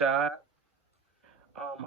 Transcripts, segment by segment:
Rashad.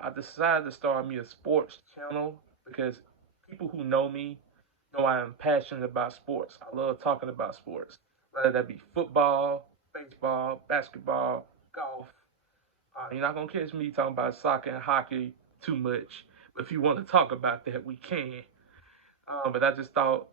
I decided to start me a sports channel because people who know me know I am passionate about sports. I love talking about sports, whether that be football, baseball, basketball, golf. You're not gonna catch me talking about soccer and hockey too much, but if you want to talk about that, we can. But I just thought,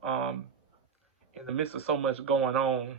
in the midst of so much going on,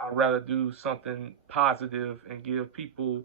I'd rather do something positive and give people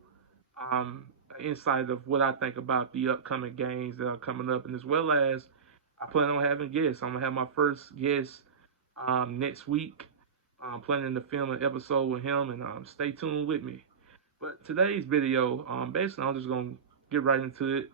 an insight of what I think about the upcoming games that are coming up, and as well as I plan on having guests. I'm gonna have my first guest next week. I'm planning to film an episode with him, and stay tuned with me. But today's video, basically, I'm just gonna get right into it,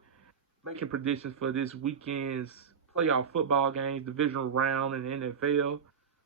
making predictions for this weekend's playoff football games, divisional round in the NFL.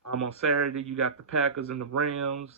On Saturday, you got the Packers and the Rams,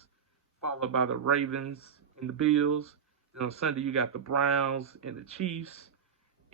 followed by the Ravens and the Bills. And on Sunday, you got the Browns and the Chiefs,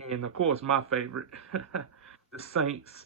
and of course, my favorite, the Saints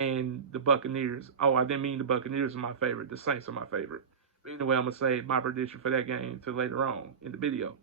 and the Buccaneers. Oh, I didn't mean the Buccaneers are my favorite. The Saints are my favorite. But anyway, I'm gonna save my prediction for that game to later on in the video.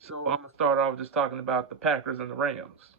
So I'm gonna start off just talking about the Packers and the Rams.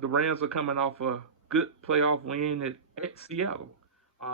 The Rams are coming off a good playoff win at Seattle.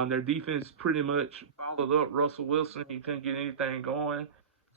Their defense pretty much followed up Russell Wilson. He couldn't get anything going.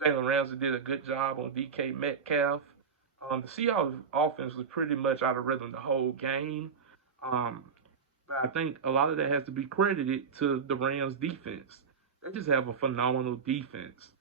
Jalen Ramsey did a good job on DK Metcalf. The Seattle offense was pretty much out of rhythm the whole game. Um, but I think a lot of that has to be credited to the Rams defense. They just have a phenomenal defense.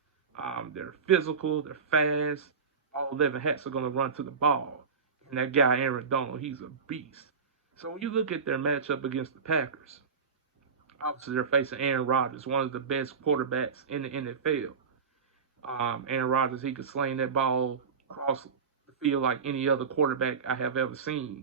They're physical, they're fast. All 11 hats are going to run to the ball. And that guy, Aaron Donald, he's a beast. So when you look at their matchup against the Packers, obviously they're facing Aaron Rodgers, one of the best quarterbacks in the NFL. Aaron Rodgers, he could sling that ball across the field like any other quarterback I have ever seen,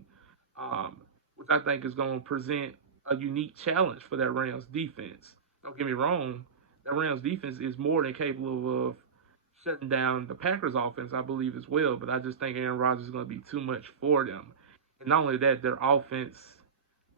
which I think is going to present a unique challenge for that Rams defense. Don't get me wrong, that Rams defense is more than capable of shutting down the Packers offense, I believe, as well. But I just think Aaron Rodgers is going to be too much for them. And not only that, their offense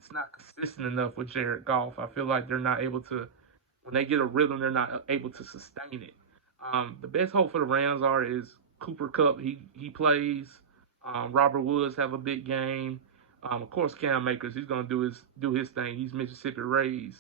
is not consistent enough with Jared Goff. I feel like they're not able to, when they get a rhythm, they're not able to sustain it. The best hope for the Rams is Cooper Kupp. He plays. Robert Woods have a big game. Of course, Cam Akers, he's gonna do his thing. He's Mississippi raised.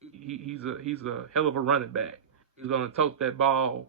He's a hell of a running back. He's gonna tote that ball.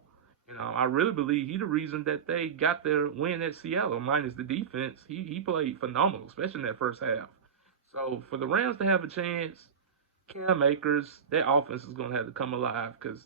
I really believe he's the reason that they got their win at Seattle. Minus the defense, he played phenomenal, especially in that first half. So for the Rams to have a chance, Cam Akers, their offense is gonna have to come alive because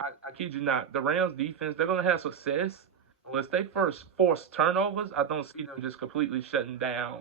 I kid you not, the Rams defense, they're going to have success unless they first force turnovers. I don't see them just completely shutting down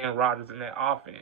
Aaron Rodgers in that offense.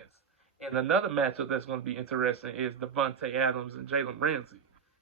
And another matchup that's going to be interesting is Devontae Adams and Jalen Ramsey.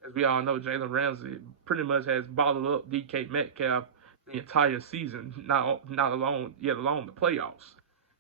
As we all know, Jalen Ramsey pretty much has bottled up DK Metcalf the entire season, not alone, yet alone the playoffs.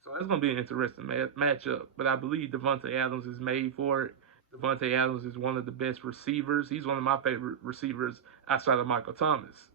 So that's going to be an interesting matchup. But I believe Devontae Adams is made for it. Devontae Adams is one of the best receivers. He's one of my favorite receivers outside of Michael Thomas.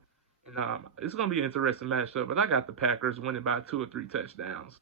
And it's going to be an interesting matchup, but I got the Packers winning by 2 or 3 touchdowns.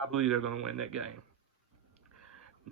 I believe they're going to win that game.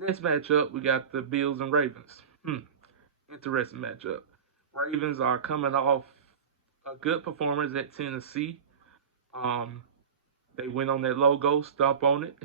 Next matchup, we got the Bills and Ravens. Interesting matchup. Ravens are coming off a good performance at Tennessee. They went on that logo, stomp on it.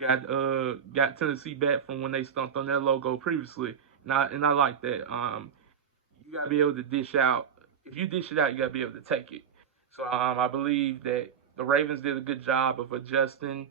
Got Tennessee back from when they stomped on their logo previously, and I like that. You gotta be able to dish out. If you dish it out, you gotta be able to take it. So I believe that the Ravens did a good job of adjusting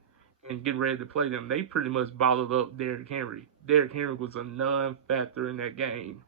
and getting ready to play them. They pretty much bottled up Derrick Henry. Derrick Henry was a non-factor in that game.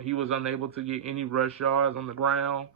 He was unable to get any rush yards on the ground.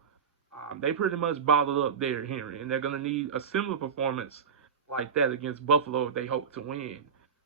They pretty much bottled up Derrick Henry, and they're gonna need a similar performance like that against Buffalo if they hope to win.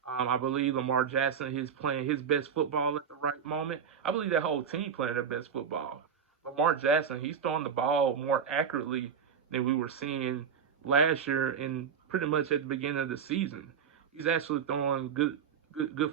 I believe Lamar Jackson is playing his best football at the right moment. I believe that whole team playing their best football. Lamar Jackson, he's throwing the ball more accurately than we were seeing last year and pretty much at the beginning of the season. He's actually throwing good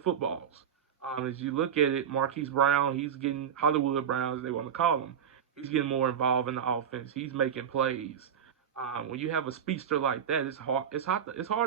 footballs. As you look at it, Marquise Brown, he's getting Hollywood Brown, as they want to call him. He's getting more involved in the offense. He's making plays. When you have a speedster like that, it's hard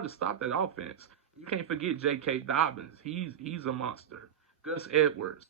to stop that offense. You can't forget J.K. Dobbins. He's a monster. Gus Edwards.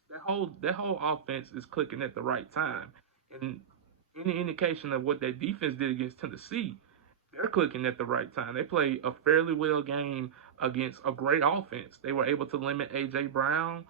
That whole offense is clicking at the right time. And any indication of what that defense did against Tennessee, they're clicking at the right time. They played a fairly well game against a great offense. They were able to limit AJ Brown.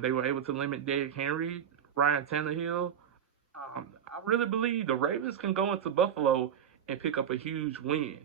They were able to limit Derrick Henry, Ryan Tannehill. I really believe the Ravens can go into Buffalo and pick up a huge win.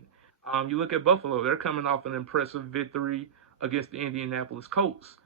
You look at Buffalo; they're coming off an impressive victory against the Indianapolis Colts.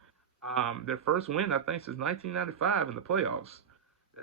Their first win, I think, since 1995 in the playoffs.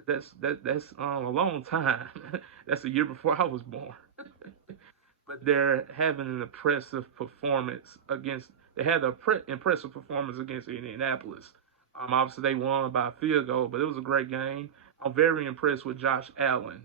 That's a long time. That's a year before I was born. But they're having an impressive performance against. They had an impressive performance against Indianapolis. Obviously, they won by a field goal, but it was a great game. I'm very impressed with Josh Allen.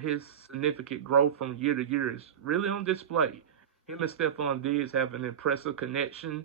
His significant growth from year to year is really on display. Him and Stephon Diggs have an impressive connection.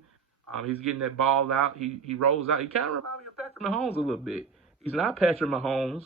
He's getting that ball out. He rolls out. He kind of reminds me of Patrick Mahomes a little bit. He's not Patrick Mahomes,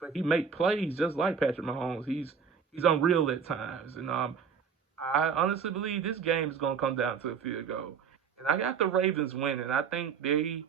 but he make plays just like Patrick Mahomes. He's unreal at times, and I honestly believe this game is going to come down to a field goal. And I got the Ravens winning. I think they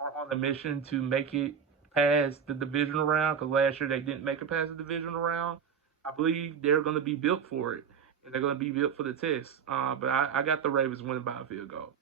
are on a mission to make it past the divisional round because last year they didn't make it past the divisional round. I believe they're going to be built for it, and they're going to be built for the test. But I got the Ravens winning by a field goal.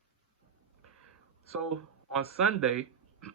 So on Sunday,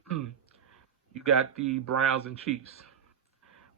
you got the Browns and Chiefs.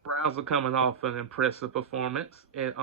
Browns are coming off an impressive performance at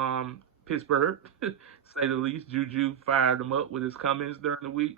Pittsburgh, say the least. Juju fired them up with his comments during the week.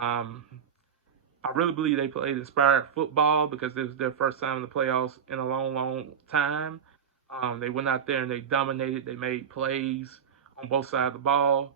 Um, I really believe they played inspired football because this was their first time in the playoffs in a long, long time. They went out there and they dominated. They made plays on both sides of the ball.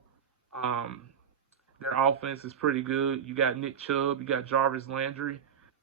Um, their offense is pretty good. You got Nick Chubb, you got Jarvis Landry.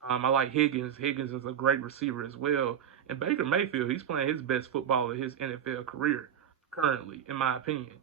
I like Higgins. Higgins is a great receiver as well. And Baker Mayfield, he's playing his best football of his NFL career currently, in my opinion.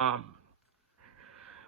Um,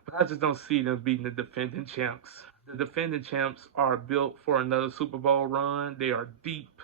but I just don't see them beating the defending champs. The defending champs are built for another Super Bowl run. They are deep.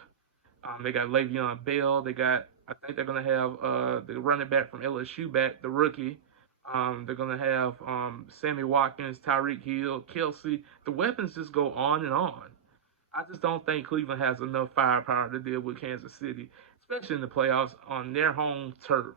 They got Le'Veon Bell. I think they're going to have the running back from LSU back, the rookie. They're going to have Sammy Watkins, Tyreek Hill, Kelsey. The weapons just go on and on. I just don't think Cleveland has enough firepower to deal with Kansas City, especially in the playoffs on their home turf.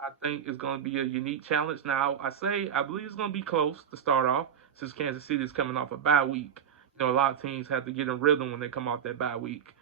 I think it's going to be a unique challenge. Now, I believe it's going to be close to start off since Kansas City is coming off a bye week. You know, a lot of teams have to get in rhythm when they come off that bye week.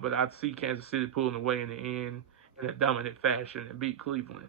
But I see Kansas City pulling away in the end in a dominant fashion and beat Cleveland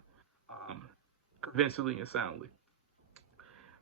um, convincingly and soundly.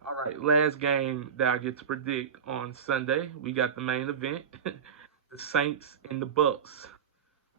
All right, last game that I get to predict on Sunday, we got the main event, the Saints and the Bucks.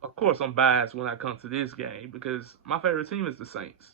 Of course, I'm biased when I come to this game because my favorite team is the Saints.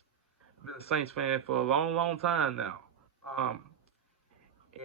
I've been a Saints fan for a long, long time now. Um,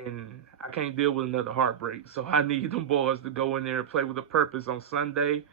and I can't deal with another heartbreak. So I need them boys to go in there and play with a purpose on Sunday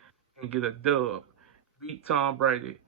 and get a dub. Beat Tom Brady.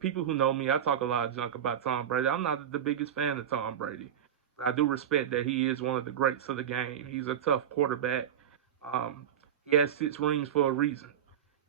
People who know me, I talk a lot of junk about Tom Brady. I'm not the biggest fan of Tom Brady. But I do respect that he is one of the greats of the game. He's a tough quarterback. He has 6 rings for a reason.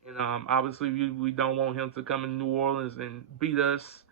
And obviously, we don't want him to come in New Orleans and beat us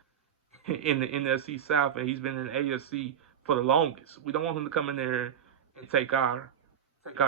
in the NFC South, and he's been in the AFC for the longest. We don't want him to come in there and take our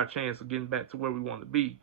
chance of getting back to where we want to be.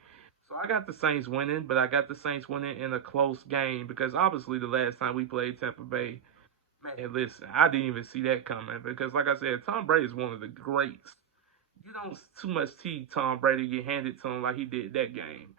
So I got the Saints winning, but I got the Saints winning in a close game because obviously the last time we played Tampa Bay, man, listen, I didn't even see that coming because, like I said, Tom Brady is one of the greats. You don't too much see Tom Brady get handed to him like he did that game.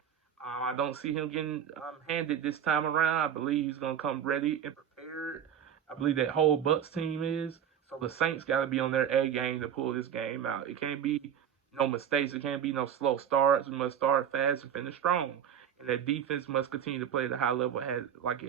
I don't see him getting handed this time around. I believe he's gonna come ready and prepared. I believe that whole Bucks team is. So the Saints got to be on their A game to pull this game out. It can't be no mistakes. It can't be no slow starts. We must start fast and finish strong. And that defense must continue to play at a high level, like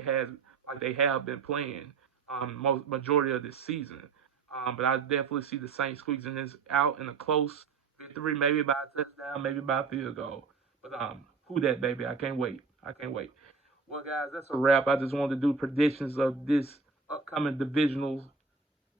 they have been playing most majority of this season. But I definitely see the Saints squeezing this out in a close victory, maybe by a touchdown, maybe by a field goal. But who that baby? I can't wait. I can't wait. Well, guys, that's a wrap. I just wanted to do predictions of this upcoming divisional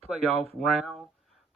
playoff round.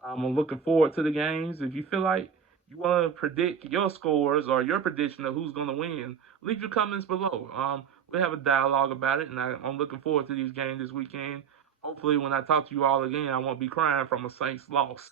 I'm looking forward to the games. If you feel like you want to predict your scores or your prediction of who's going to win, leave your comments below. We'll have a dialogue about it, and I'm looking forward to these games this weekend. Hopefully, when I talk to you all again, I won't be crying from a Saints loss.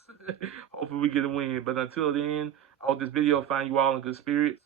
Hopefully, we get a win. But until then, I hope this video find you all in good spirits.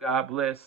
God bless.